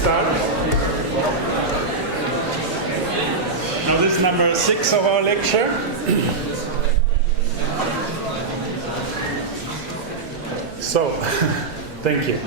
start. Now this is number 6 of our lecture. So, thank you.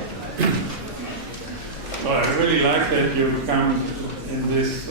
Well, I really like that you come in this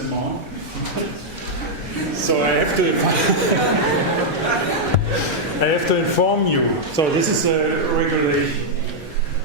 amount. So I have to inform you. So this is a regulation.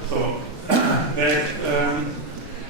So that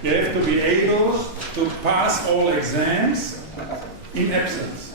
you have to be able to pass all exams in absence.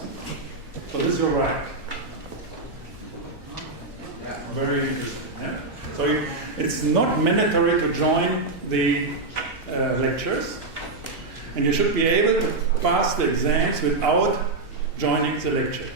So this is your right. Very interesting. Yeah? So it's not mandatory to join the lectures, and you should be able to pass the exams without joining the lecture.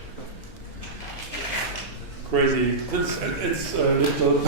Crazy. It's a little.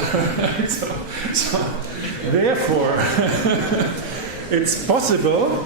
so therefore, it's possible.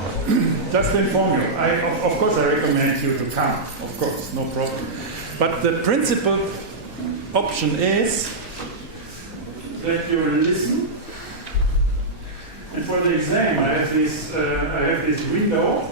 Just to inform you. Of course, I recommend you to come. Of course, no problem. But the principal option is that you listen. And for the exam, I have this window,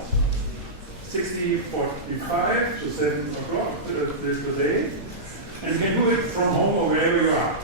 60:45 to 7 o'clock today, and you can do it from home or wherever you are.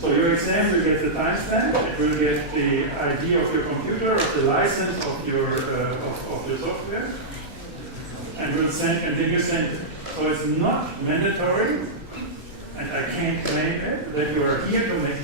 So your exam will get the timestamp, it will get the ID of your computer, of the license of your software, and then you send it. So it's not mandatory, and I can't claim it, that you are here to make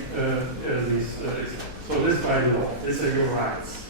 this exam. So this by law, these are your rights.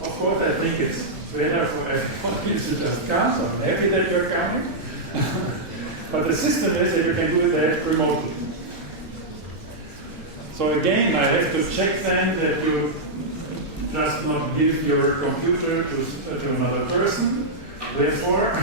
Of course, I think it's better for everyone to just come, so I'm happy that you're coming. But the system is that you can do that remotely. So again, I have to check then that you just not give your computer to another person, therefore,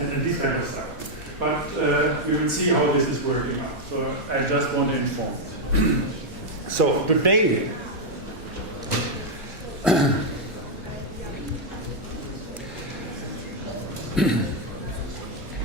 and this kind of stuff. But we will see how this is working out. So I just want to inform. So today,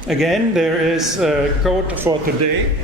again, there is a code for today.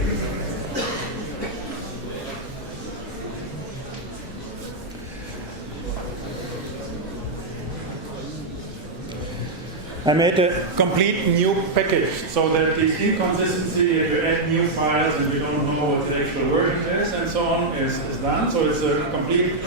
I made a complete new package so that this inconsistency, if you add new files and you don't know what the actual wording is and so on, is done. So it's a complete,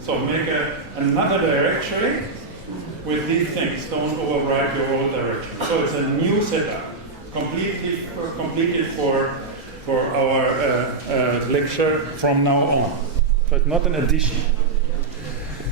so make another directory with these things. Don't overwrite your old directory. So it's a new setup, completed for our lecture from now on. So it's not an addition.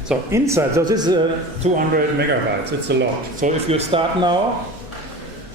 So inside, so this is 200 megabytes, it's a lot. So if you start now,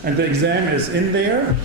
and the exam is in there,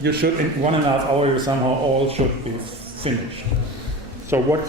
you should, in 1.5 hours, you somehow all should be finished. So what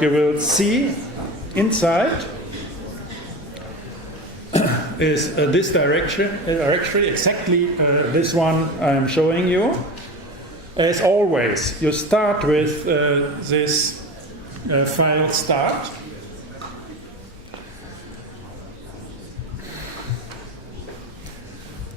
you will see inside is this directory, exactly this one I'm showing you. As always, you start with this file start.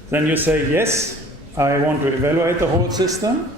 Then you say, yes, I want to evaluate the whole system.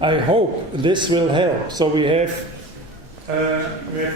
I hope this will help. So we have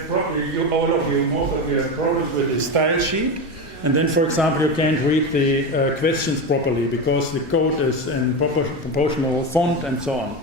probably, all of you, most of you have problems with the style sheet. And then, for example, you can't read the questions properly because the code is in proportional font and so on.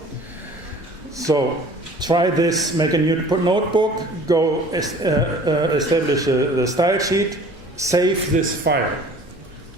So try this, make a new notebook, go establish the style sheet, save this file.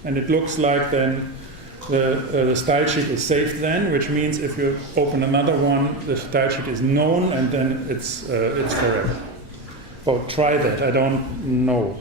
And it looks like then the style sheet is saved then, which means if you open another one, the style sheet is known and then it's forever. So try that. I don't know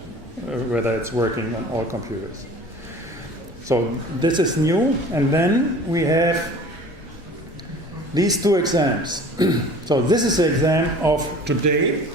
whether it's working on all computers. So this is new, and then we have these two exams. So this is the exam of today.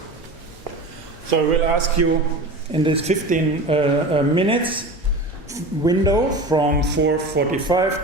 So I will ask you in this 15 minutes window from 4:45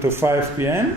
to 5 p.m.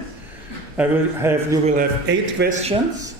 You will have 8 questions,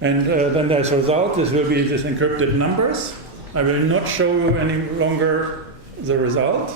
and then as a result, this will be these encrypted numbers. I will not show you any longer the result.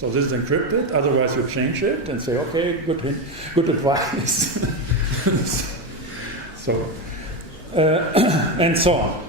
So this is encrypted, otherwise you change it and say, okay, good advice. So, and so on.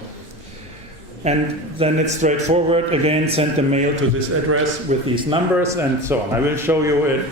And then it's straightforward. Again, send the mail to this address with these numbers and so on. I will show you it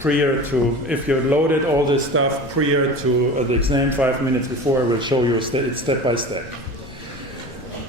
prior to, if you loaded all this stuff prior to the exam 5 minutes before, I will show you it step by step.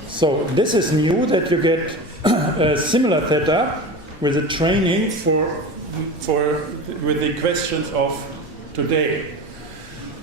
So this is new, that you get a similar setup with a training with the questions of today.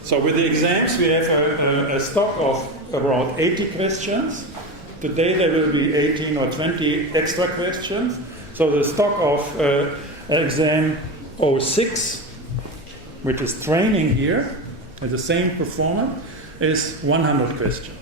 So with the exams, we have a stock of around 80 questions. Today there will be 18 or 20 extra questions. So the stock of exam 06, which is training here, at the same performance, is 100 questions.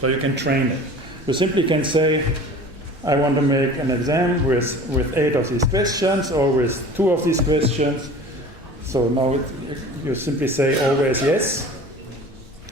So you can train it. You simply can say, I want to make an exam with 8 of these questions or with 2 of these questions. So now you simply say always yes.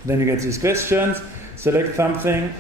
Then you get these questions, select something.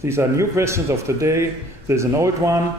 These are new questions of today. There's an old one.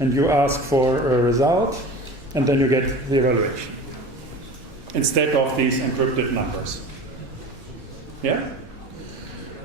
And you ask for a result. And then you get the evaluation. Instead of these encrypted numbers. Yeah?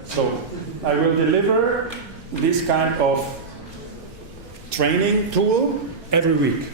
So I will deliver this kind of training tool every week.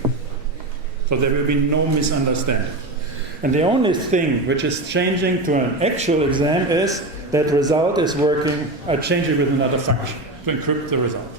So there will be no misunderstanding. And the only thing which is changing to an actual exam is that result is working. I change it with another function to encrypt the result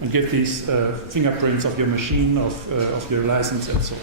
and give these fingerprints of your machine, of your license, and so on.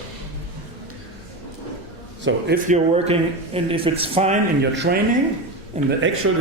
So if you're working, and if it's fine in your training, in the actual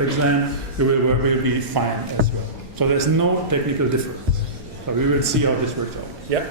exam, you will be fine as well. So there's no technical difference. So we will see how this works out. Yeah?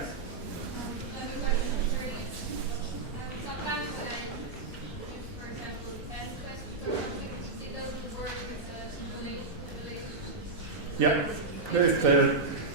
Yeah.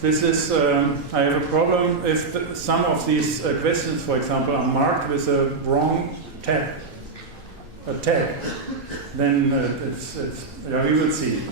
This is, I have a problem if some of these questions, for example, are marked with a wrong tag, then we will see.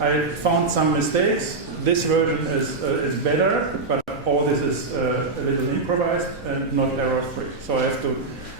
I found some mistakes. This version is better, but all this is a little improvised and not error-free. So I have to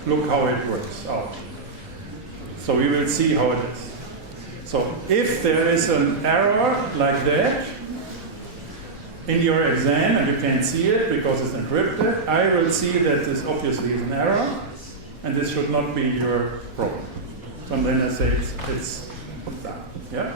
look how it works out. So we will see how it is. So if there is an error like that in your exam, and you can't see it because it's encrypted, I will see that this obviously is an error, and this should not be your problem. So then I say it's done. Yeah?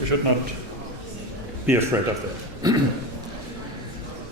You should not be afraid of that.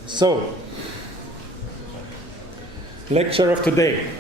So, lecture of today.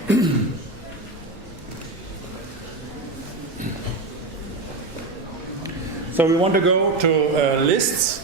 So we want to go to lists,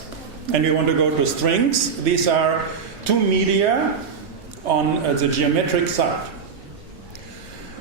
and we want to go to strings. These are two media on the geometric side.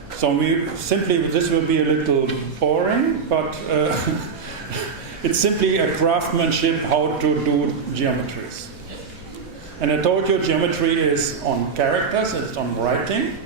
So this will be a little boring, but it's simply a craftsmanship how to do geometries. And I told you geometry is on characters, it's on writing,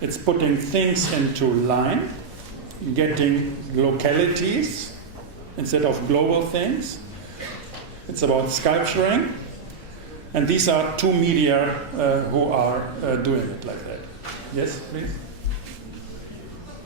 it's putting things into line, getting localities instead of global things. It's about sculpturing. And these are two media who are doing it like that. Yes, please?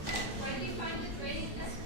Where do you find the training test?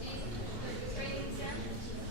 The training exam?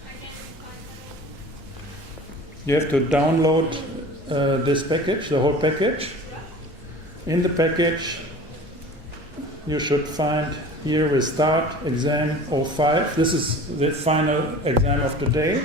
I can't find You have to download this package, the whole package. In the package, you should find here we start exam 05. This is the final exam of today.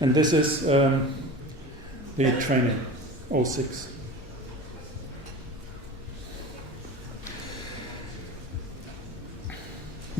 And this is the training 06.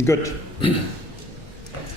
Good.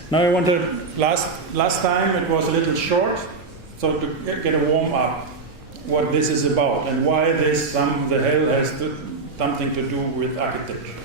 Now I want to, last time it was a little short, so to get a warm up what this is about and why this the hell has something to do with architecture.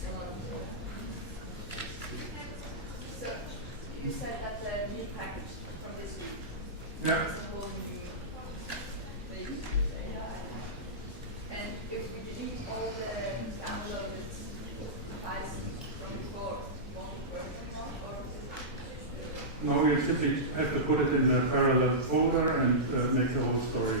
No, we simply have to put it in the parallel folder and make the whole story.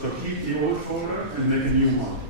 So keep the old folder and make a new one.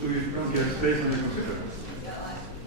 So you don't get space on the computer?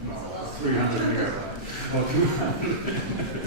No, 300 megabytes or 200.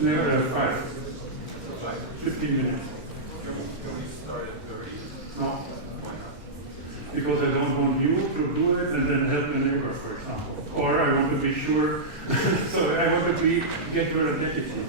Never 15 minutes. Can we start at 30? No. Why not? Because I don't want you to do it and then help the neighbor, for example. Or I want to be sure, so I want to get rid of negative.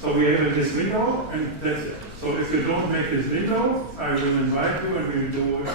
So we have this window and that's it. So if you don't make this window, I will invite you and we will do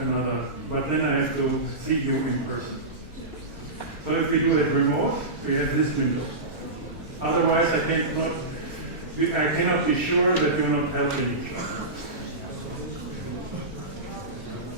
another, but then I have to see you in person. So if we do it remote, we have this window. Otherwise, I cannot be sure that you're not helping each other.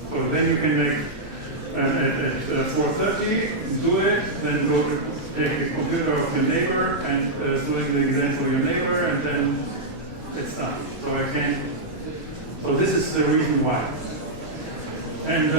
So then you can make at 4:30, do it, then go to take the computer of your neighbor and doing the exam for your neighbor, and then it's done. So I can't. So this is the reason why. And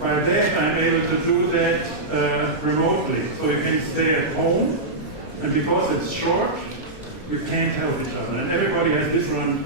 by that, I'm able to do that remotely. So you can stay at home. And because it's short, you can't help each other. And everybody has different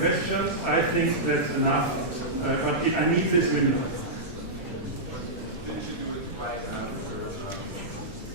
questions. I think that's enough. But I need this window. Then you should do it right after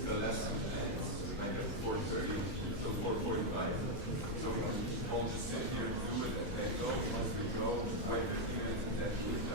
the lesson ends, like at 4:30, so 4:45. So we can all just sit here and do it and then go. Once we go, wait 15 minutes and then do it.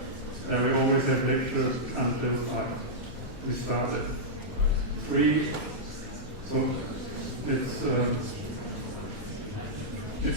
And we always have lectures until 5. We start at 3. So it's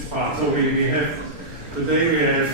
fast. So we have today we have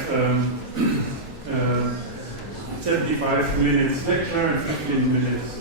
75 minutes lecture and 15 minutes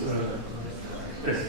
test.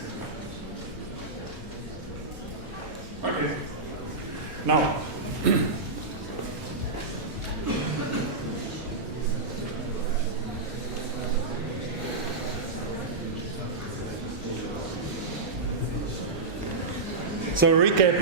Okay. Now. So recap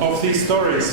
of these stories.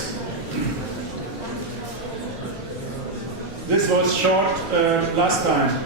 This was short last time.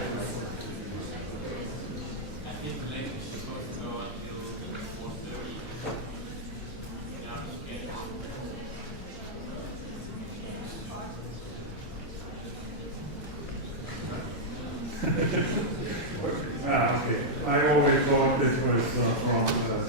Okay. I always thought it was from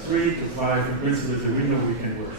3 to 5. In principle, the window we can work.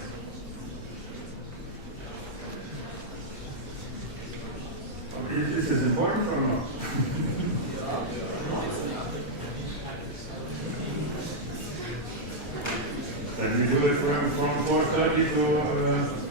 This is important or not? Then we do it from 4:30 to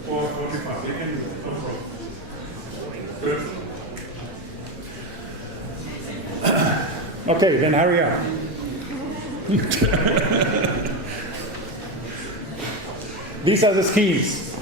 4:45. We can do it, no problem. Good. Okay, then hurry up. These are the schemes.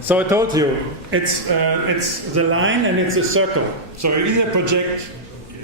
So I told you, it's the line and it's a circle. So you either project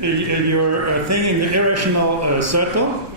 your thing in the irrational circle.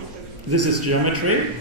This is geometry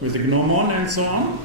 with the gnomon and so on.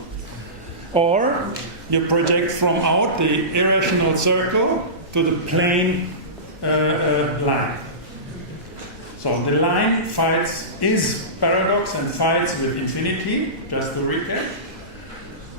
Or you project from out the irrational circle to the plane line. So the line is paradox and fights with infinity, just to recap.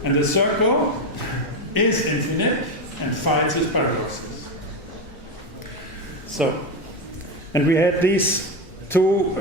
And the circle is infinite and fights with paradoxes. So, and we had these two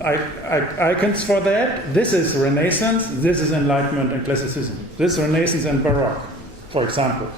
icons for that. This is Renaissance, this is Enlightenment and Classicism. This is Renaissance and Baroque, for example.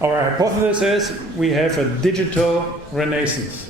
Our hypothesis is we have a digital Renaissance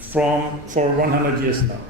for 100 years now.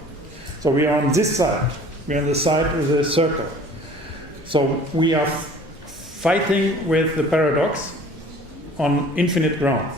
So we are on this side. We are on the side with the circle. So we are fighting with the paradox on infinite ground.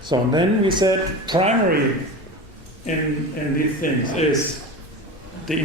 So then we said primary in these things is the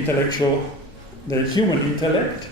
human intellect,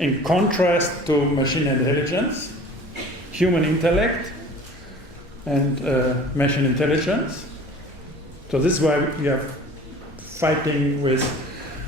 in contrast to machine intelligence. Human intellect and machine intelligence. So this is why we are fighting with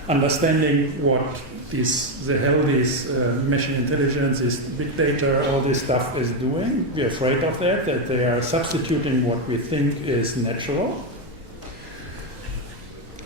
understanding what the hell this machine intelligence, this big data, all this stuff is doing. We're afraid of that they are substituting what we think is natural.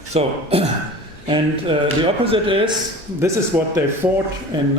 So, and the opposite is, this is what they fought in,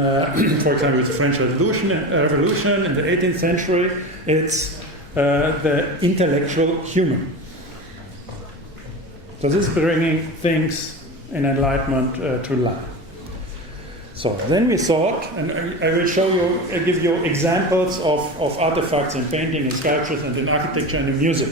for example, with the French Revolution in the 18th century. It's the intellectual human. So this is bringing things in enlightenment to life. So then we thought, and I will show you, give you examples of artifacts in painting, in sculptures, and in architecture, and in music.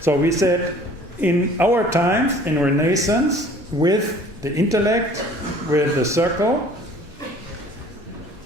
So we said, in our times, in Renaissance, with the intellect, with the circle,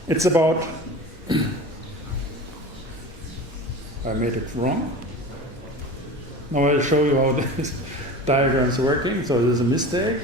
it's about, I made it wrong. Now I'll show you how this diagram is working. So there's a mistake.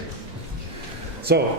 So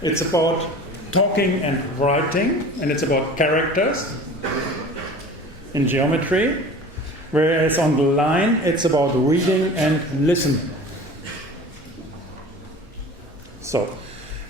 it's about talking and writing, and it's about characters in geometry, whereas on the line it's about reading and listening. So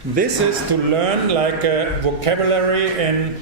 this is to learn like a vocabulary in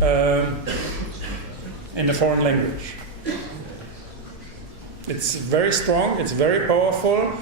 a foreign language. It's very strong, it's very powerful,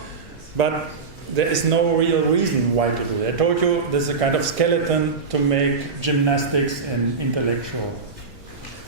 but there is no real reason why to do it. I told you this is a kind of skeleton to make gymnastics in intellectual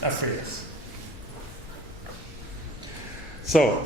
affairs. So,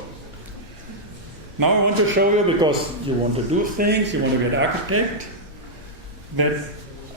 now I want to show you, because you want to do things, you want to get architect, that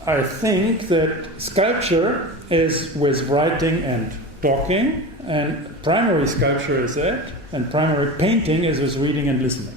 I think that sculpture is with writing and talking, and primary sculpture is that, and primary painting is with reading and listening.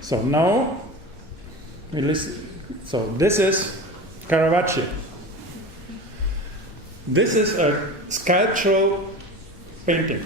So now, we listen. So this is Caravaggio. This is a sculptural painting.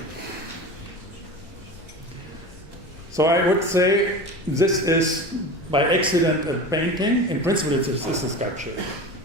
So I would say this is by accident a painting. In principle, it's a sculpture.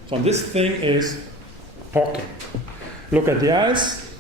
So this thing is talking. Look at the eyes.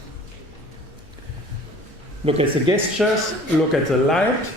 Look at the gestures. Look at the light.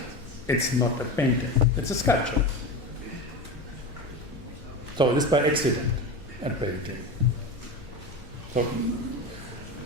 It's not a painting. It's a sculpture. So this by accident a painting.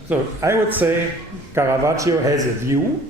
So I would say Caravaggio has a view.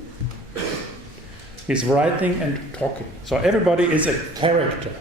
He's writing and talking. So everybody is a character.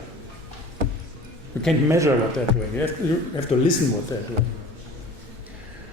You can't measure what they're doing. You have to listen what they're doing.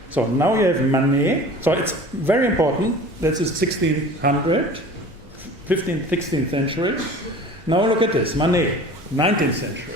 So now you have Manet. So it's very important. This is 1600, 15th, 16th century. Now look at this. Manet, 19th century.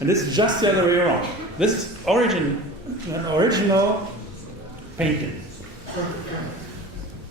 And this is just the other way around. This is an original painting.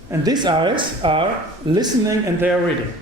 And these eyes are listening and they are reading.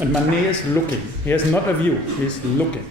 And Manet is looking. He has not a view, he's looking.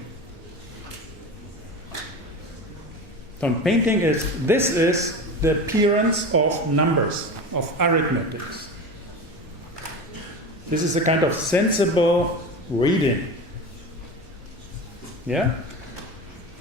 So painting this is the appearance of numbers, of arithmetics. This is a kind of sensible reading. Yeah?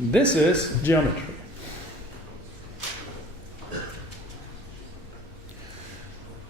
This is geometry.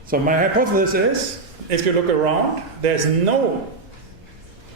So my hypothesis is, if you look around, there's no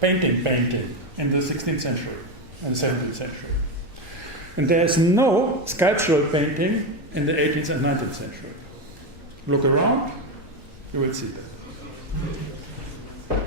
painting in the 16th century and 17th century. And there's no sculptural painting in the 18th and 19th century. Look around, you will see that.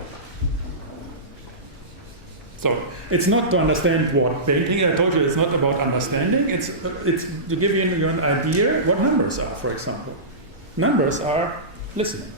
So it's not to understand what painting. I told you it's not about understanding. It's to give you an idea what numbers are, for example. Numbers are listening.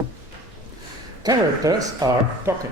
Characters are talking.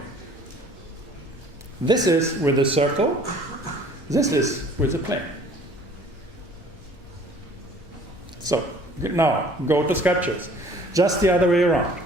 This is with a circle. This is with a plane. So now go to sculptures. Just the other way around.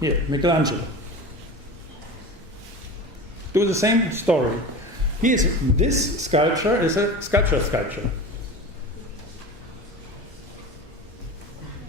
Here, Michelangelo. Do the same story. This sculpture is a sculpture.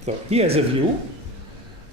So he has a view,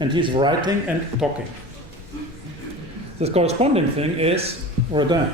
and he's writing and talking. The corresponding thing is Rodin.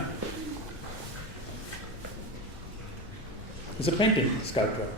It's a painting sculpture.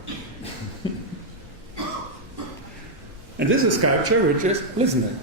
And this is a sculpture which is listening.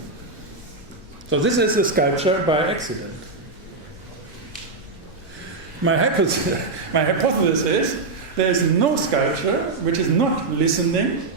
So this is a sculpture by accident. My hypothesis is there is no sculpture which is not listening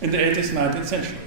in the 18th, 19th century.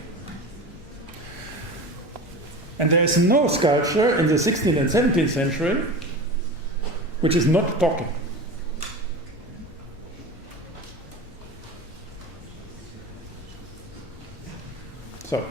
And there is no sculpture in the 16th and 17th century which is not talking. So,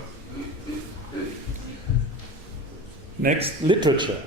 next, literature.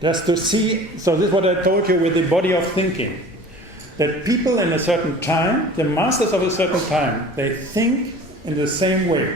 Just to see, so this is what I told you with the body of thinking. That people in a certain time, the masters of a certain time, they think in the same way.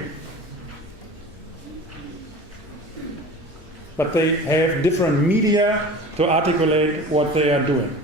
But they have different media to articulate what they are doing.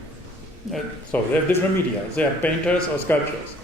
So they have different media. They are painters or sculptors.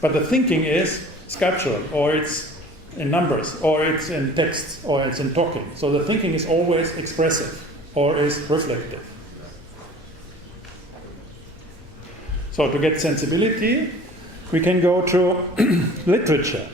But the thinking is sculptural, or it's in numbers, or it's in text, or it's in talking. So the thinking is always expressive, or is reflective. So to get sensibility, we can go to literature.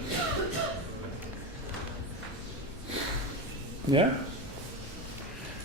Yeah?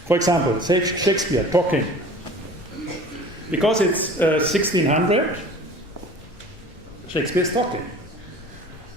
For example, say Shakespeare talking. Because it's 1600, Shakespeare's talking.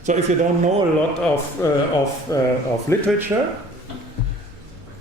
So if you don't know a lot of literature,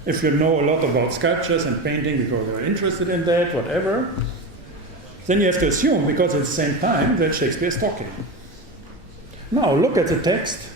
if you know a lot about sculptures and painting because you're interested in that, whatever, then you have to assume, because it's the same time, that Shakespeare is talking. Now look at the text,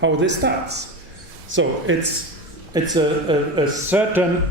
how this starts. So it's a certain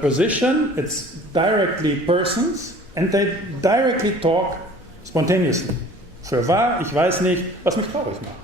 position. It's directly persons, and they directly talk spontaneously. Für wahr, ich weiß nicht, was mich traurig macht.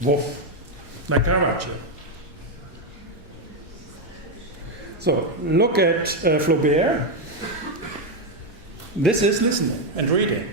Wuff. Like Caravaggio. So, look at Flaubert. This is listening and reading.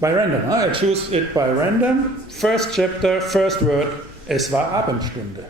By random. I choose it by random. First chapter, first word, es war Abendstunde.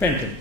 Painting.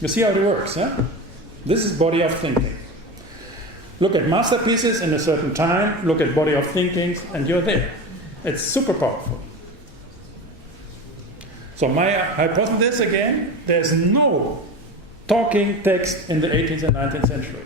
You see how it works, huh? This is body of thinking. Look at masterpieces in a certain time, look at body of thinking, and you're there. It's super powerful. So my hypothesis again, there's no talking text in the 18th and 19th century.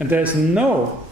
And there's no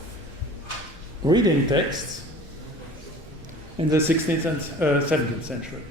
reading texts in the 16th and 17th century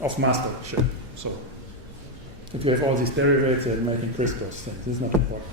of mastership. So if you have all these derivatives and making crisscross things, this is not important.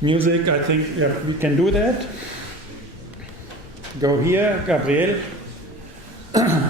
Music, I think we can do that. Go here, Gabriel,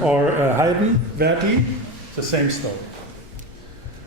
or Haydn, Verdi, the same story.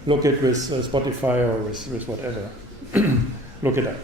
Look it with Spotify or with whatever. Look it up.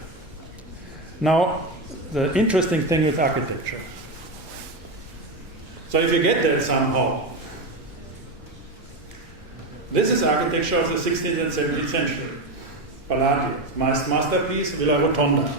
Now, the interesting thing is architecture. So if you get that somehow, this is architecture of the 16th and 17th century. Palladio, masterpiece, Villa Rotonda.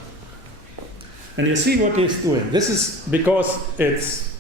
And you see what he's doing. This is because it's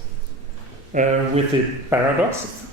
with the paradox,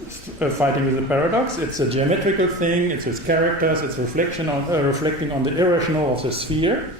fighting with the paradox. It's a geometrical thing, it's with characters, it's reflecting on the irrational of the sphere.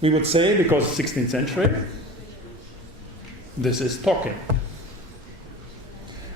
We would say, because 16th century, this is talking.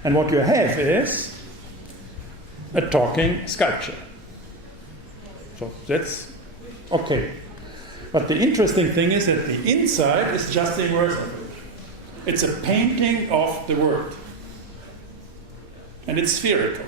And what you have is a talking sculpture. So that's okay. But the interesting thing is that the inside is just the inverse of it. It's a painting of the world. And it's spherical.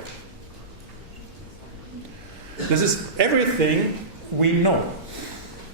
This is everything we know.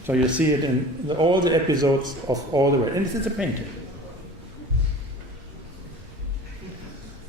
So you see it in all the episodes of all the way. And it's a painting.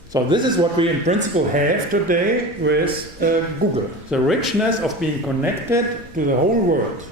So this is what we in principle have today with Google. The richness of being connected to the whole world.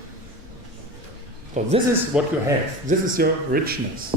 So this is what you have. This is your richness.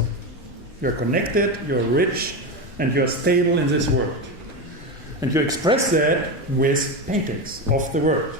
You're connected, you're rich, and you're stable in this world. And you express that with paintings of the world.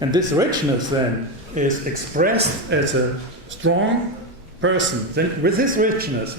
And this richness then is expressed as a strong person. Then with this richness,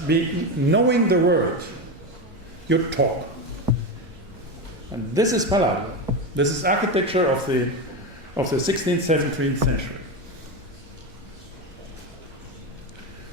knowing the word, you talk. And this is Palladio. This is architecture of the 16th, 17th century.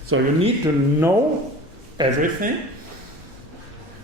So you need to know everything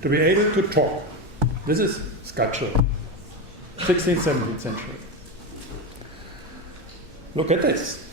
to be able to talk. This is sculpture, 16th, 17th century. Look at this.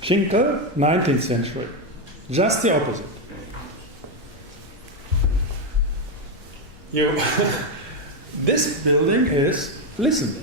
Schinkel, 19th century. Just the opposite. This building is listening.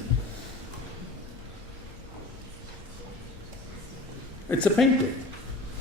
It's a painting.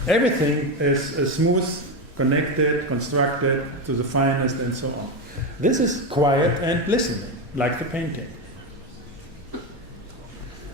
Everything is smooth, connected, constructed to the finest, and so on. This is quiet and listening, like the painting.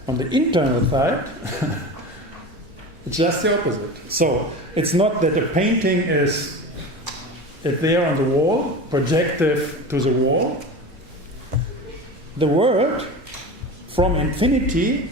On the internal side, it's just the opposite. So it's not that the painting is there on the wall, projective to the wall. The word from infinity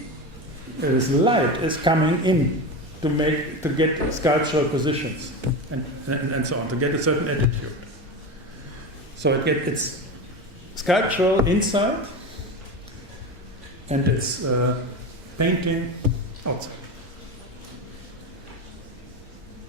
is light is coming in to get sculptural positions and so on, to get a certain attitude. So it's sculptural inside and it's painting outside.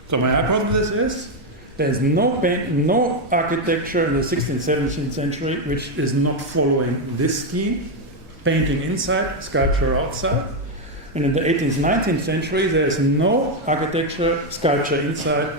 So my hypothesis is there's no architecture in the 16th, 17th century which is not following this scheme, painting inside, sculpture outside. And in the 18th, 19th century, there is no architecture, sculpture inside,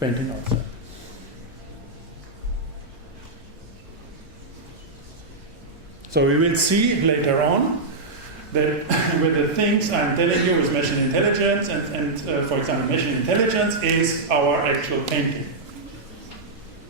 painting outside. So we will see later on that with the things I'm telling you with machine intelligence, and for example, machine intelligence is our actual painting.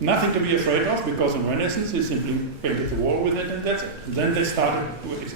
Nothing to be afraid of, because in Renaissance you simply painted the wall with it and that's it. And then they started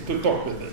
to talk with it.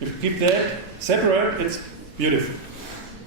If you keep that separate, it's beautiful,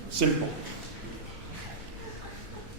simple.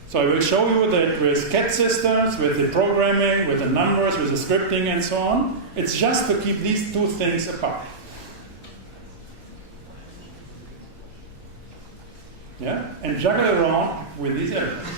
So I will show you that with CAD systems, with the programming, with the numbers, with the scripting and so on, it's just to keep these two things apart. Yeah? And juggle around with these elements.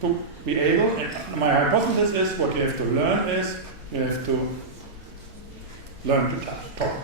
To be able, and my hypothesis is what you have to learn is you have to learn to talk.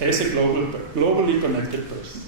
As a globally connected person.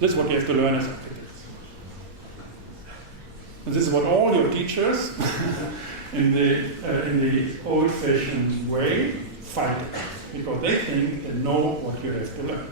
This is what you have to learn as architects. And this is what all your teachers in the old-fashioned way fight against, because they think they know what you have to learn.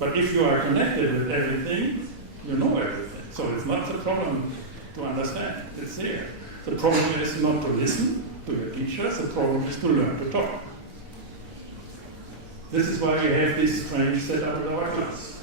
But if you are connected with everything, you know everything. So it's not the problem to understand. It's there. The problem is not to listen to your teachers. The problem is to learn to talk. This is why we have this strange setup in our class.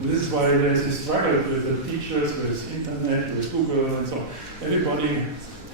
And this is why there's a struggle with the teachers, with internet, with Google, and so on. Everybody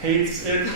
hates it.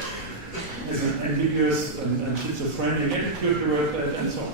There's an ambiguous and schizophrenic attitude toward that, and so on.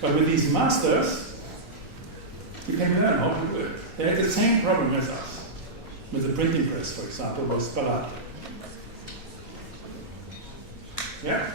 But with these masters, you can learn how to do it. They have the same problem as us. With the printing press, for example, with Palladio. Yeah?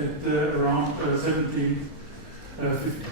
At around 1750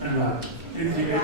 and integrate.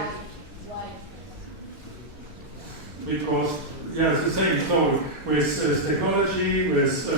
Because it's the same. So with technology, with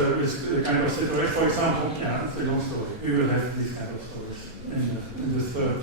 kind of situation, for example, it's a long story. We will have these kind of stories in the third,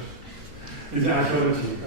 in the archaeology.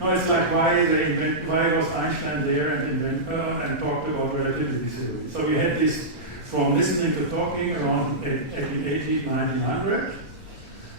No, it's like why was Einstein there and talked about relativity theory. So we had this. From listening to talking around 1880, 1900,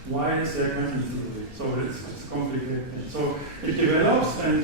why is there quantum theory? So it's complicated. So it develops, and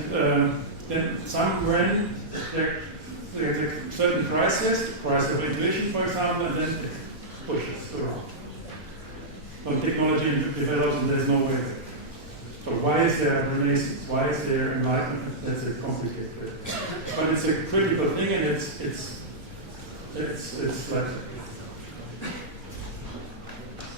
then when there's a certain crisis of intuition, for example, and then it pushes around. So technology develops, and there's no way. So why is there Renaissance? Why is there enlightenment? That's a complicated way. But it's a critical thing, and it's like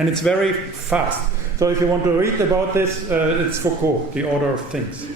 And it's very fast. So if you want to read about this, it's Foucault, The Order of Things.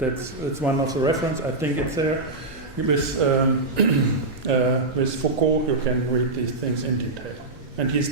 It's one of the reference. I think it's there. With Foucault, you can read these things in detail. And he's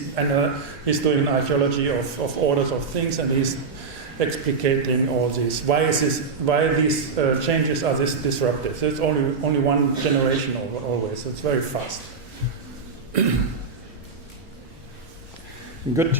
doing an archaeology of orders of things, and he's explicating all this. Why these changes are this disruptive? So it's only one generation always. So it's very fast. Good.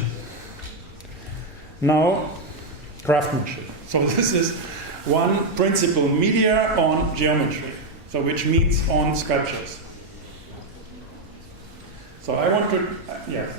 Now, craftsmanship. So this is one principal media on geometry, so which meets on sculptures. So I want to,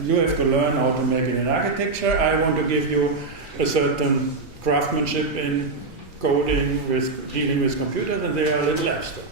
you have to learn how to make it in architecture. I want to give you a certain craftsmanship in coding, with dealing with computers, and they are a little abstract.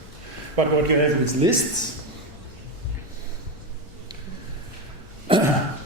But what you have is lists.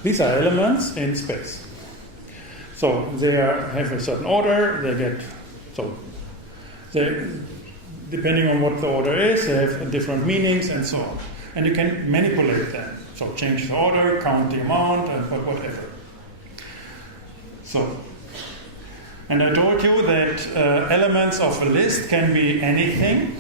These are elements in space. So they have a certain order, depending on what the order is, they have different meanings and so on. And you can manipulate them. So change the order, count the amount, and whatever. So, and I told you that elements of a list can be anything.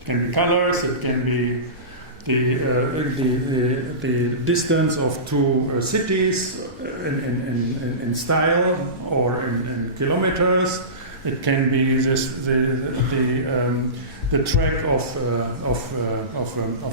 It can be colors, it can be the distance of two cities in style or in kilometers. It can be the track of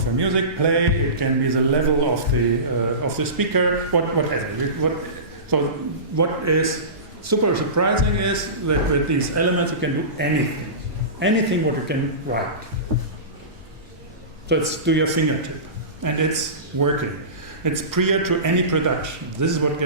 a music play. It can be the level of the speaker. Whatever. So what is super surprising is that with these elements you can do anything what you can write. So it's to your fingertip, and it's working. It's prior to any production. This is what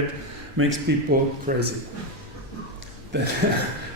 makes people crazy. That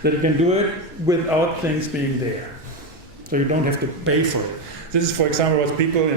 you can do it without things being there. So you don't have to pay for it. This is, for example, what people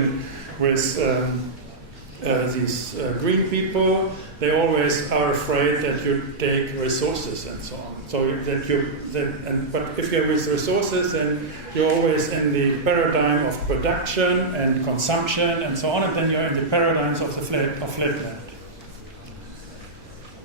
with these green people, they always are afraid that you take resources and so on. So but if you're with resources, then you're always in the paradigm of production and consumption and so on, and then you're in the paradigms of flatland.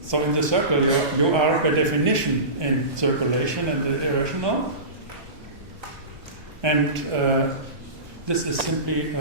So in the circle, you are by definition in circulation and the irrational, and this is simply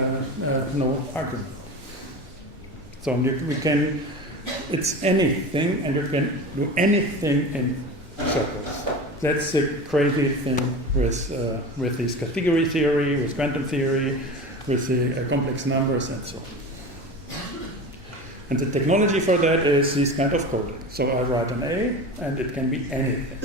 no argument. So it's anything, and you can do anything in circles. That's the crazy thing with this category theory, with quantum theory, with the complex numbers and so on. And the technology for that is this kind of coding. So I write an A, and it can be anything.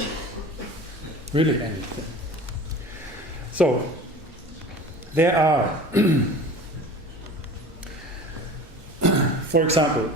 Really anything. So there are, for example,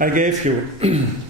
I gave you,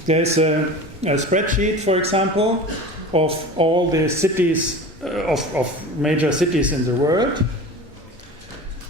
there's a spreadsheet, for example, of all the cities, of major cities in the world.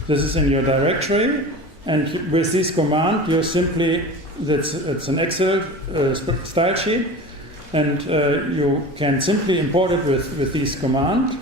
This is in your directory, and with this command, you simply, it's an Excel style sheet, and you can simply import it with this command.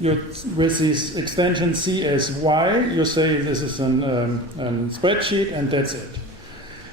With this extension CSY, you say this is a spreadsheet, and that's it.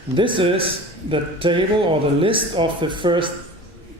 This is the table or the list of the first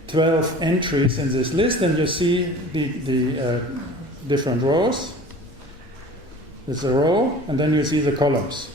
12 entries in this list, and you see the different rows. There's a row, and then you see the columns.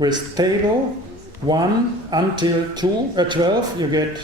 With table 1 until 12, you get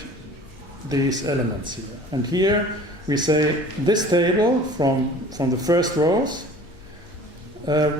these elements here. And here we say this table from the first rows,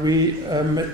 we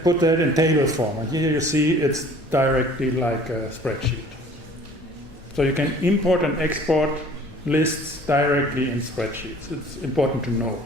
put that in table form. And here you see it's directly like a spreadsheet. So you can import and export lists directly in spreadsheets. It's important to know.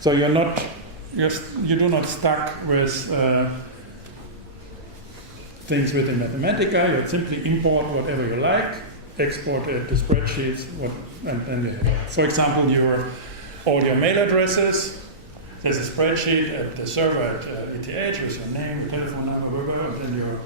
So you do not stuck with things within Mathematica. You simply import whatever you like, export it to spreadsheets, and then you have it. For example, all your mail addresses. There's a spreadsheet at the server at ETH with your name, your telephone number, whatever, and then your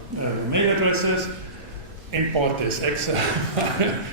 mail addresses. Import this Excel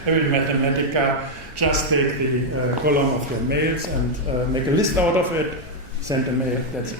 in Mathematica. Just take the column of your mails and make a list out of it. Send a mail. That's it.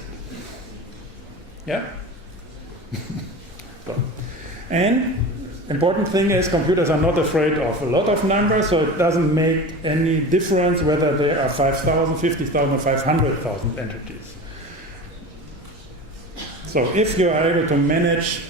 Yeah? And important thing is computers are not afraid of a lot of numbers, so it doesn't make any difference whether there are 5,000, 50,000 or 500,000 entities. So if you are able to manage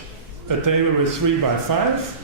a table with 3 by 5,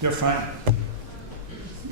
you're fine.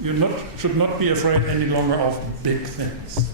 You should not be afraid any longer of big things,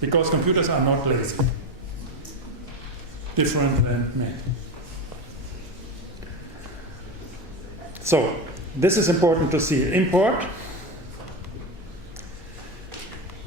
because computers are not lazy. Different than men. So this is important to see. Import.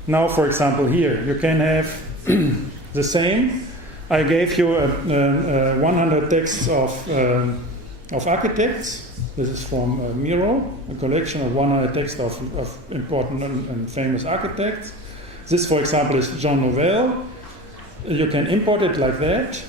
Now, for example, here you can have the same. I gave you 100 texts of architects. This is from Miro, a collection of 100 texts of important and famous architects. This, for example, is Jean Nouvel. You can import it like that.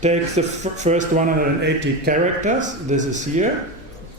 Take the first 180 characters. This is here.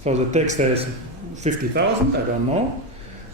So the text has 50,000, I don't know.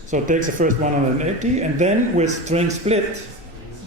So it takes the first 180, and then with string split,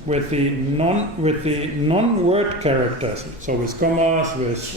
with the non-word characters, so with commas, with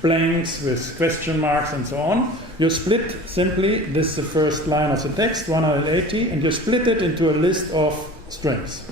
blanks, with question marks, and so on, you split simply, this is the first line of the text, 180, and you split it into a list of strings.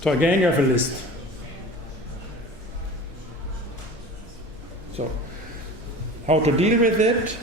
So again, you have a list. So, how to deal with it?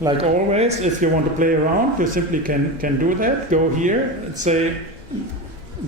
Like always, if you want to play around, you simply can do that. Go here and say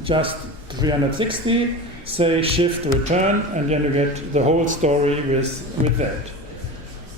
just 360, say shift return, and then you get the whole story with that.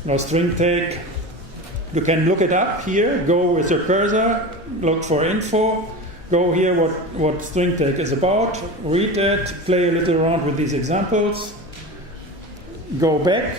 Now string take, you can look it up here, go with your cursor, look for info, go here what string take is about, read it, play a little around with these examples, go back,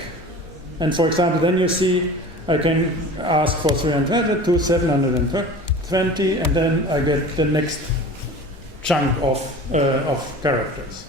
and for example, then you see I can ask for 320 to 720, and then I get the next chunk of characters.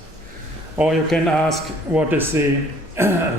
Or you can ask what is the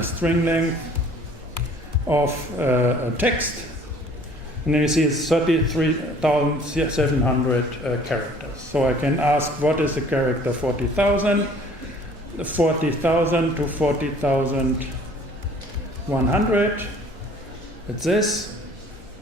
string length of a text, and then you see it's 33,700 characters. So I can ask what is the character 40,000, 40,000 to 40,100. It's this,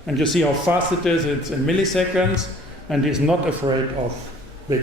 and you see how fast it is. It's in milliseconds, and he's not afraid of big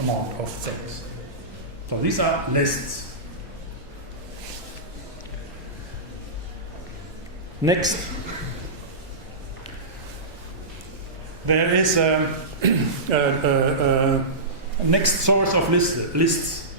amount of things. So these are lists. Next, there is a next source of lists.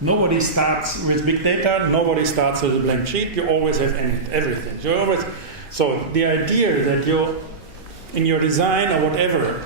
Nobody starts with big data. Nobody starts with a blank sheet. You always have everything. You always. So the idea that you, in your design or whatever,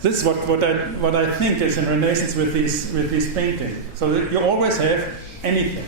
this is what I think is in renaissance with these paintings. So that you always have anything.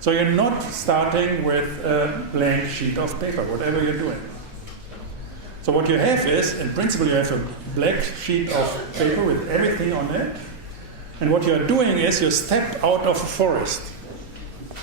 So you're not starting with a blank sheet of paper, whatever you're doing. So what you have is, in principle, you have a blank sheet of paper with everything on it. And what you're doing is you step out of a forest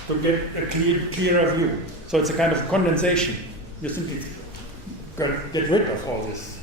to get a clearer view. So it's a kind of condensation. You simply get rid of all this.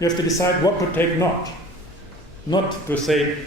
You have to decide what to take not to say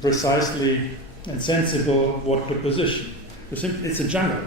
precisely and sensible what to position. It's a jungle.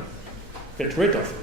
Get rid of it.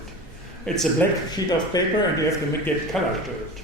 It's a blank sheet of paper, and you have to get color to it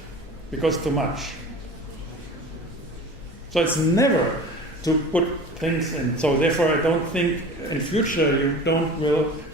because too much. So it's never to put things in. So therefore, I don't think in future you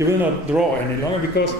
will not draw any longer, because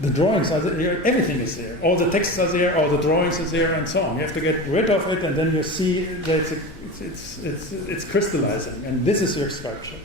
the drawings are there, everything is there. All the texts are there, all the drawings is there, and so on. You have to get rid of it, and then you see that it's crystallizing, and this is your structure.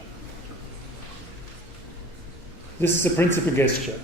This is the principal gesture.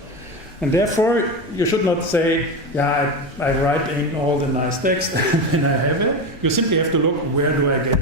And therefore, you should not say, yeah, I write in all the nice text and I have it. You simply have to look, where do I get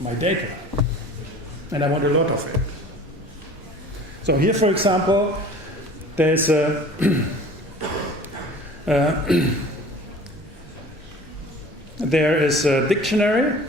my data? And I want a lot of it. So here, for example, there's a there is a dictionary.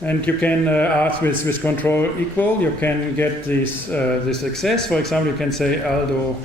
And you can ask with control equal, you can get this access. For example, you can say Aldo.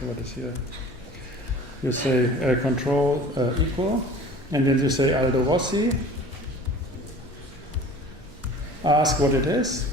What is here? You say control equal, and then you say Aldo Rossi. Ask what it is.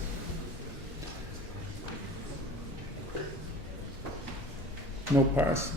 No parse.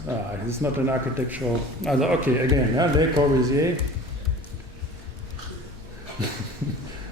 It's not an architectural. Okay, again, Le Corbusier.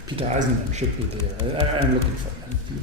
Peter Eisenman should be there. I'm looking for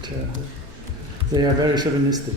them. They are very chauvinistic.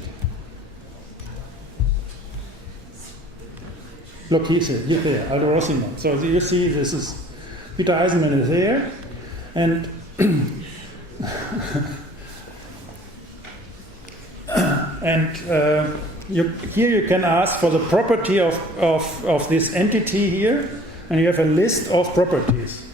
Look, he's there, Aldo Rossi. So you see, this is Peter Eisenman is there, and here you can ask for the property of this entity here, and you have a list of properties.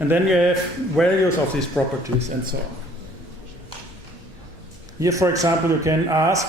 And then you have values of these properties and so on. Here, for example, you can ask,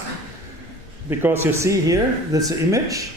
because you see here, this image,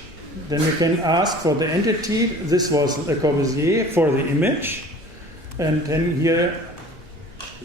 then you can ask for the entity, this was Le Corbusier for the image, and then here,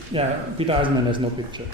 Peter Eisenman has no picture.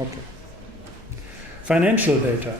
Okay. Financial data.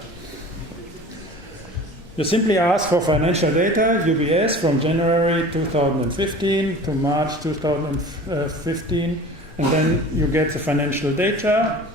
You simply ask for financial data, UBS, from January 2015 to March 2015, and then you get the financial data.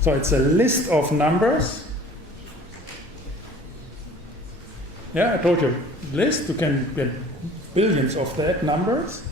So it's a list of numbers. I told you, list, you can get billions of that numbers,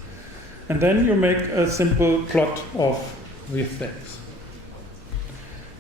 and then you make a simple plot of these things.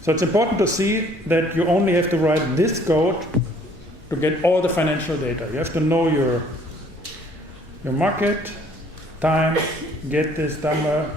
So it's important to see that you only have to write this code to get all the financial data. You have to know your market, time, get this number,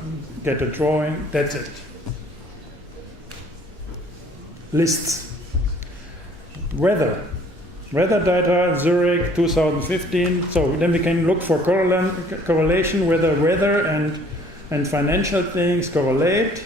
get a drawing, that's it. Lists. Weather data, Zurich 2015. So then we can look for correlation, whether weather and financial things correlate.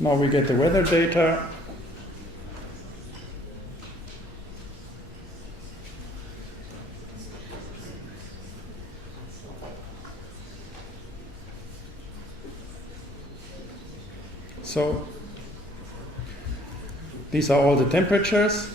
Now we get the weather data. So these are all the temperatures,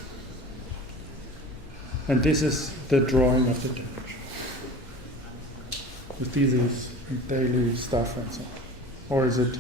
and this is the drawing of the temperature. With these daily stuff and so on. Or is it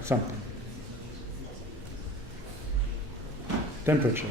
something? Temperature,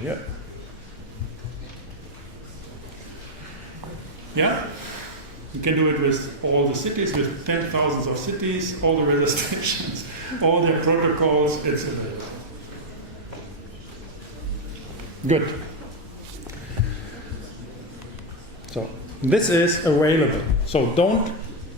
You can do it with all the cities, with 10,000s of cities, all the weather stations, all their protocols, it's available. Good. So this is available. So don't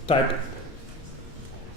type it.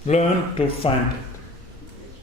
Learn to find it,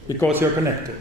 because you're connected.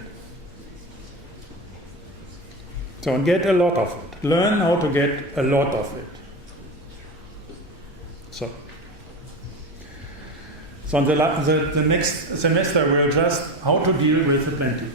So get a lot of it. Learn how to get a lot of it. So the next semester we'll just how to deal with the plenty.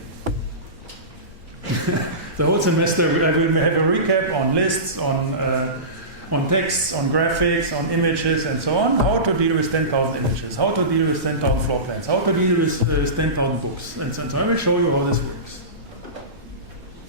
The whole semester I will have a recap on lists, on texts, on graphics, on images, and so on. How to deal with 10,000 images, how to deal with 10,000 floor plans, how to deal with 10,000 books, and so on. I will show you how this works.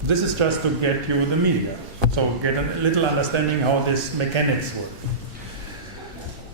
This is just to get you the media, so get a little understanding how this mechanics work.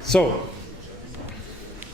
So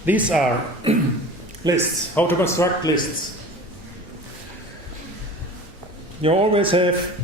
these are lists, how to construct lists. You always have,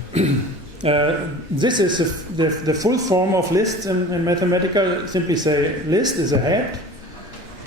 this is the full form of lists in mathematical. Simply say list is a head,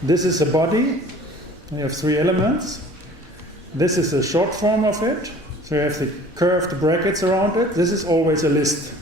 this is a body, you have three elements. This is a short form of it, so you have the curved brackets around it. This is always a list.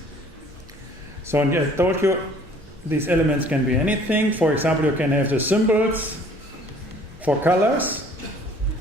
So I told you, these elements can be anything. For example, you can have the symbols for colors.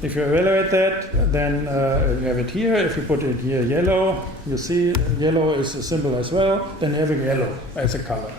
If you evaluate that, then you have it here. If you put it here yellow, you see yellow is a symbol as well. Then you have a yellow as a color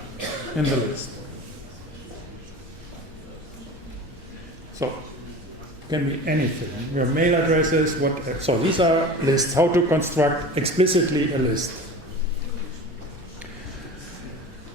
in the list. So it can be anything. Your mail addresses, whatever. So these are lists. How to construct explicitly a list.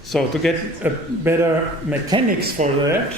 So to get a better mechanics for that,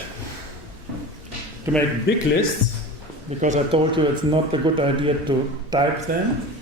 to make big lists, because I told you it's not a good idea to type them.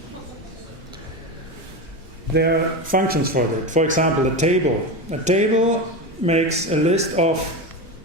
There are functions for that. For example, a table. A table makes a list of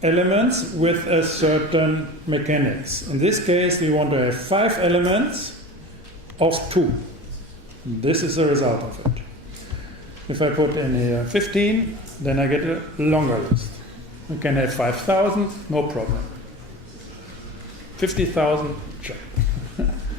elements with a certain mechanics. In this case, we want to have 5 elements of 2. This is the result of it. If I put in here 15, then I get a longer list. You can have 5,000, no problem. 50,000, sure.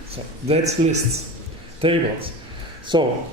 So that's lists, tables. So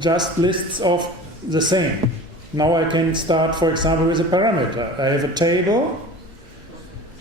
just lists of the same. Now I can start, for example, with a parameter. I have a table.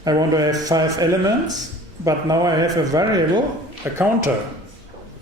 I want to have 5 elements, but now I have a variable, a counter.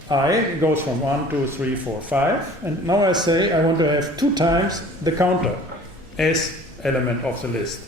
I goes from 1, 2, 3, 4, 5, and now I say I want to have 2 times the counter as element of the list.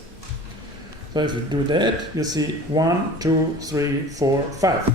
So if you do that, you see 1, 2, 3, 4, 5.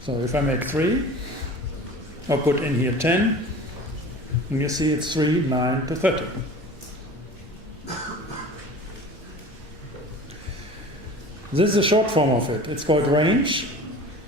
So if I make 3, I'll put in here 10, and you see it's 3, 9 to 30. This is a short form of it. It's called range.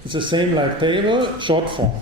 It's the same like table, short form.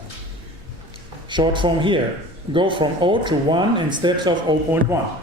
Short form here. Go from 0 to 1 in steps of 0.1.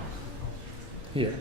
Here.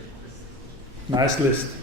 Nice list.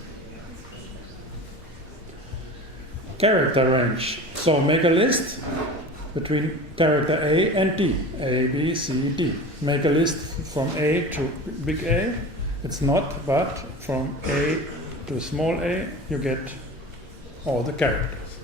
Character range. So make a list between character A and D. A, B, C, D. Make a list from A to big A. It's not, but from A to small a, you get all the characters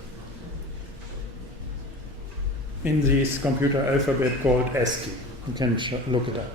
in this computer alphabet called ASCII. You can look it up.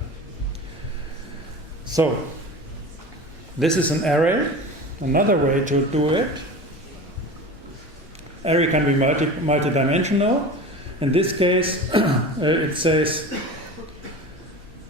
So, this is an array. Another way to do it, array can be multidimensional. In this case, it says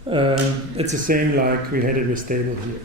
it's the same like we had it with table here.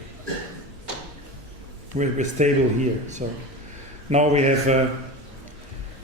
With table here. So now we have,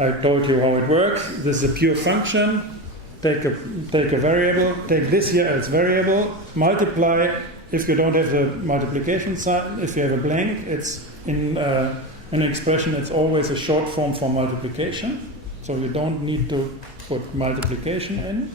I told you how it works. This is a pure function. Take a variable, take this here as variable, multiply. If you don't have the multiplication sign, if you have a blank, it's in an expression, it's always a short form for multiplication. So you don't need to put multiplication in.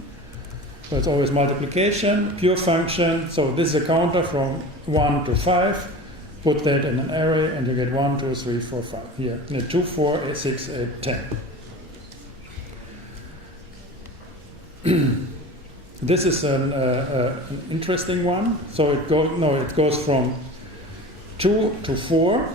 So it's always multiplication, pure function. So this is a counter from 1 to 5. Put that in an array and you get 1, 2, 3, 4, 5. Here, 2, 4, 8, 6, 8, 10. This is an interesting one. So it goes from 2 to 4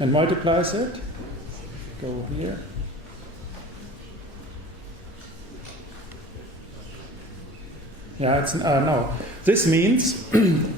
and multiplies it. Go here. Yeah, it's no. This means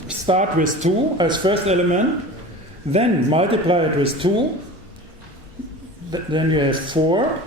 start with 2 as first element, then multiply it with 2, then you have 4,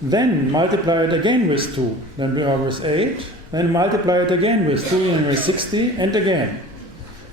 then multiply it again with 2, then we are with 8, then multiply it again with 2 and with 60, and again.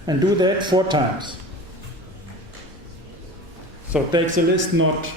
And do that 4 times. So it takes a list not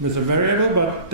with a variable, but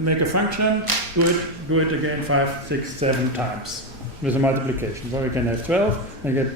make a function, do it again 5, 6, 7 times with a multiplication. So we can have 12 and get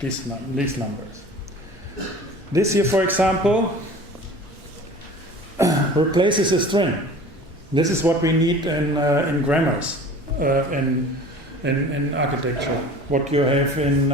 these numbers. This here, for example, replaces a string. This is what we need in grammars, in architecture. What you have in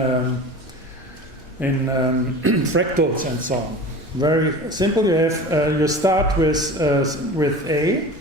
fractals and so on. Very simple. You have you start with A.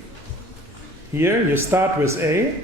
Here you start with A.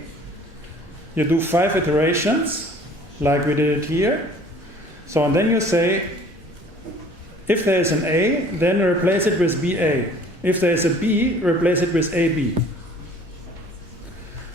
You do 5 iterations, like we did it here. So and then you say, if there is an A, then replace it with BA. If there is a B, replace it with AB.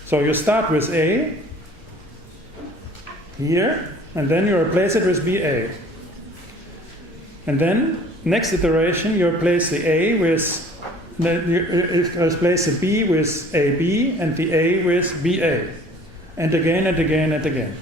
So you start with A here, and then you replace it with BA. And then next iteration, you replace the A with, you replace the B with AB and the A with BA, and again and again and again.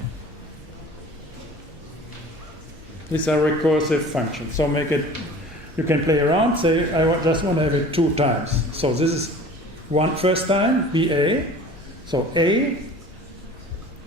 These are recursive functions. So make it. You can play around. Say I just want to have it 2 times. So this is first time BA. So A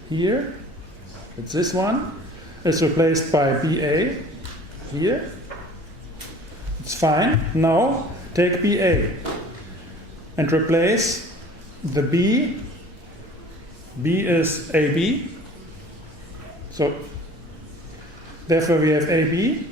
here. It's this one. It's replaced by BA. here. It's fine. Now take BA and replace the B. B is AB. So therefore we have AB.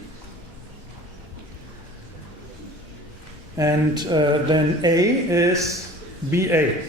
And then A is BA.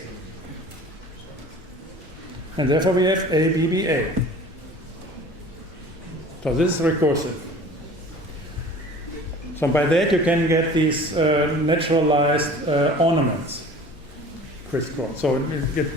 And therefore we have ABBA. So this is recursive. So by that you can get these naturalized ornaments, crisscross. So you get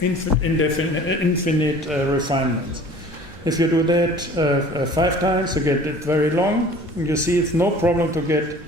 infinite refinements. If you do that 5 times, you get it very long. You see, it's no problem to get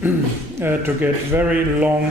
very long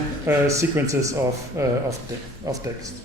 sequences of text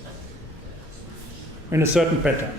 in a certain pattern.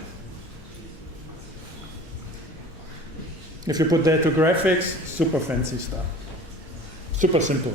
If you put that to graphics, super fancy stuff. Super simple.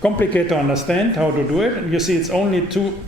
Complicated to understand how to do it. And you see, it's only two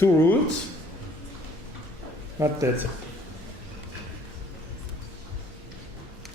rules, but that's it.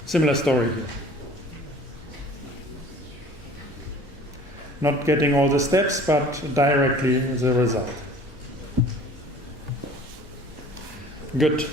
Similar story here. Not getting all the steps, but directly the result. Good.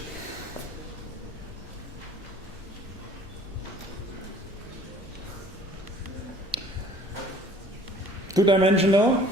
Two-dimensional.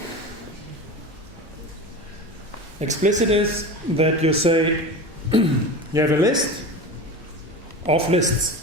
Explicit is that you say you have a list of lists.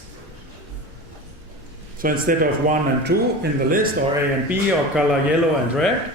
So instead of 1 and 2 in the list, or A and B, or color yellow and red,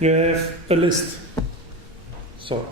you have a list. So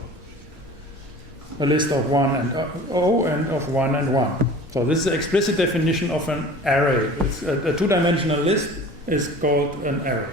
a list of 1 and O and of 1 and 1. So this is the explicit definition of an array. It's a two-dimensional list is called an array.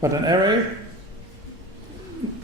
But an array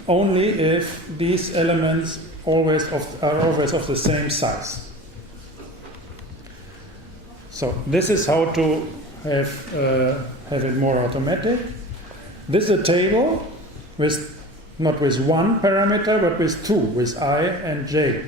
only if these elements are always of the same size. So this is how to have it more automatic. This is a table with not with 1 parameter, but with 2, with I and j.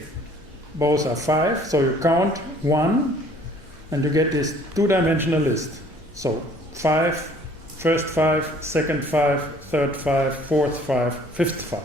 Both are 5, so you count 1 and you get this two-dimensional list. So 5, first 5, second 5, third 5, fourth 5, fifth 5.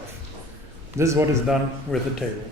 This is what is done with the table.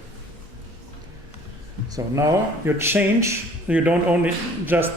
So now you change, you don't only just,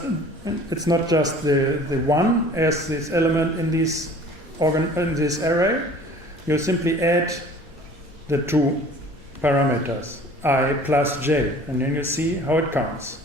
it's not just the 1 as this element in this array, you simply add the 2 parameters, I plus j, and then you see how it counts.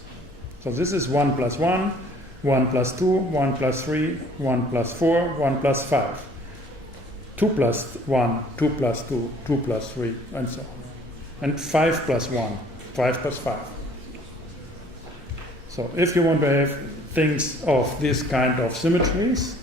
So this is 1 plus 1, 1 plus 2, 1 plus 3, 1 plus 4, 1 plus 5. 2 plus 1, 2 plus 2, 2 plus 3, and so on. And 5 plus 1, 5 plus 5. So if you want to have things of this kind of symmetries,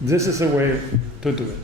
this is a way to do it.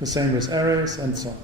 The same with arrays and so on.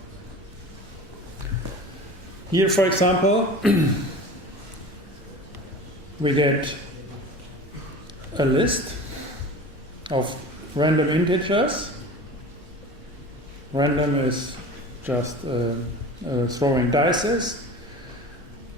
Here, for example, we get a list of random integers. Random is just throwing dices.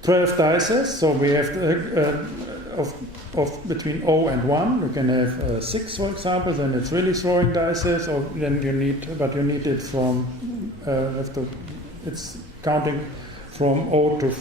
12 dices, so we have of between 0 and 1. You can have 6, for example, then it's really throwing dices, or then you need it from it's counting from 0 to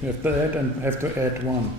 you have to add and have to add 1.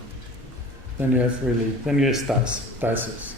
Then you have dices.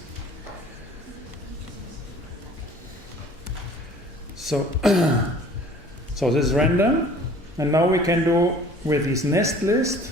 So this is random, and now we can do with this nest list,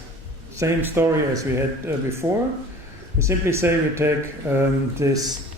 same story as we had before. We simply say we take this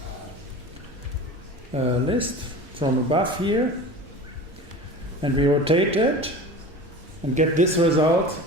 list from above here, and we rotate it and get this result.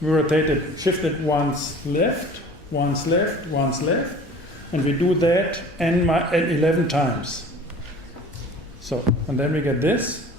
We rotate it, shift it once left, once left, once left, and we do that n 11 times. So, and then we get this,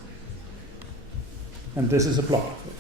and this is a plot of it,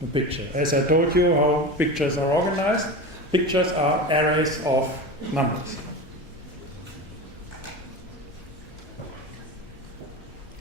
the picture. As I told you how pictures are organized, pictures are arrays of numbers.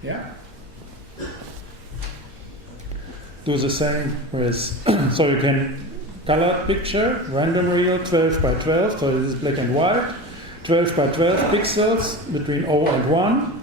Yeah? Do the same with, so you can colored picture, random reel 12 by 12, so this is black and white, 12 by 12 pixels between 0 and 1.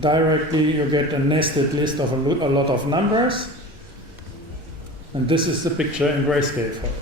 Directly you get a nested list of a lot of numbers, and this is the picture in grayscale for it.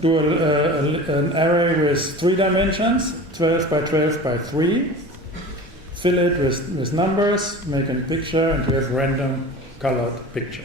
Do an array with 3 dimensions, 12 by 12 by 3, fill it with numbers, make a picture, and you have random colored picture.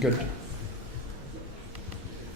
Good.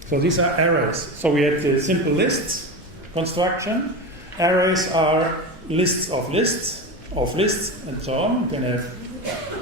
So these are arrays. So we had the simple lists construction. Arrays are lists, and so on. You can have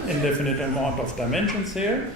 indefinite amount of dimensions here.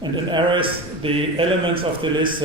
And in arrays, the elements of the list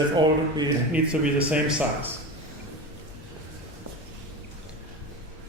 needs to be the same size.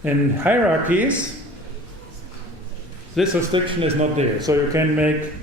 In hierarchies, this restriction is not there, so you can make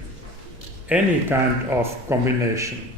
any kind of combination.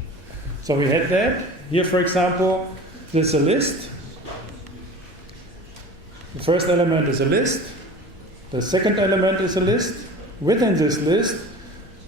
So we had that. Here, for example, this is a list. The first element is a list. The second element is a list. Within this list,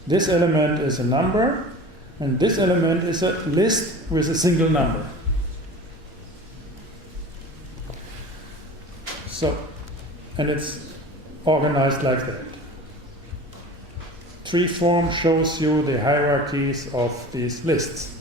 this element is a number, and this element is a list with a single number. So, and it's organized like that. Tree form shows you the hierarchies of these lists.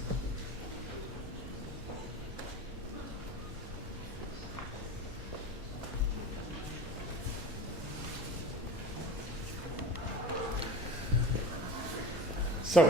So,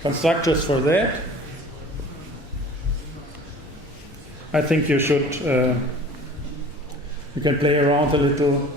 constructors for that. I think you should, you can play around a little.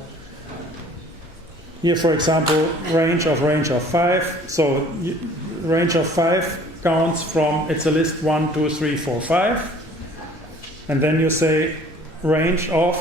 Here, for example, range of 5. So, range of 5 counts from, it's a list 1, 2, 3, 4, 5. And then you say range of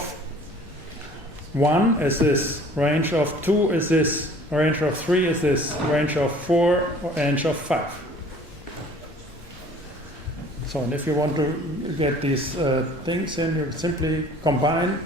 1 is this, range of 2 is this, range of 3 is this, range of 4, range of 5. So, and if you want to get these things in, you simply combine,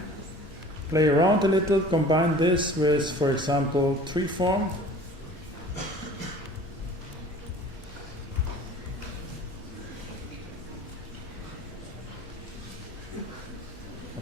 play around a little, combine this with, for example, tree form.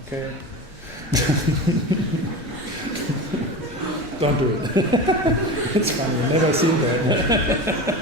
Okay. Don't do it. It's funny, I've never seen that.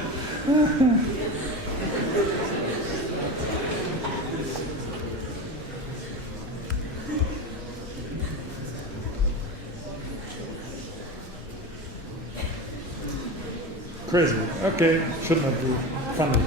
Crazy. Okay, should not be funny.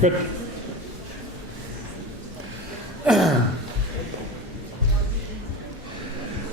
But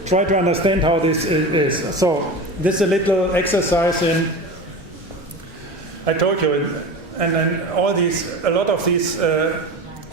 try to understand how this is. So this is a little exercise in, I told you, and then a lot of these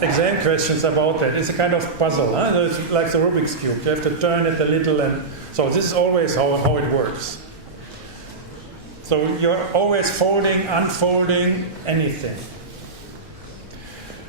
exam questions about that. It's a kind of puzzle. Huh? It's like the Rubik's Cube. You have to turn it a little, and so this is always how it works. So you're always folding, unfolding, anything.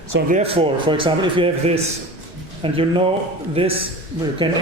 So therefore, for example, if you have this, and you know this, you can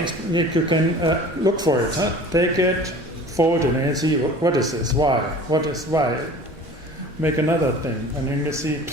look for it. Huh? Take it, fold it, and see what is this? Why? What is why? Make another thing, and then you see.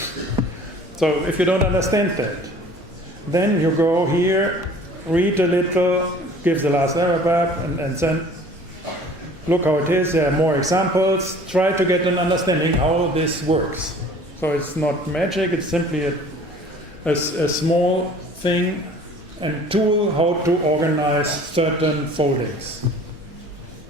So if you don't understand that, then you go here, read a little, give the last paragraph, and then look how it is. There are more examples. Try to get an understanding how this works. So it's not magic. It's simply a small thing and tool how to organize certain foldings.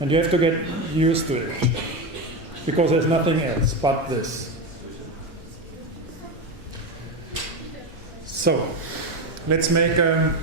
And you have to get used to it because there's nothing else but this. So let's make a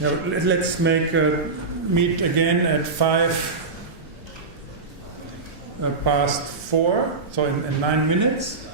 let's make a meet again at 4:05, so in 9 minutes.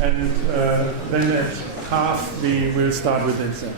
And then at half we will start with the exam.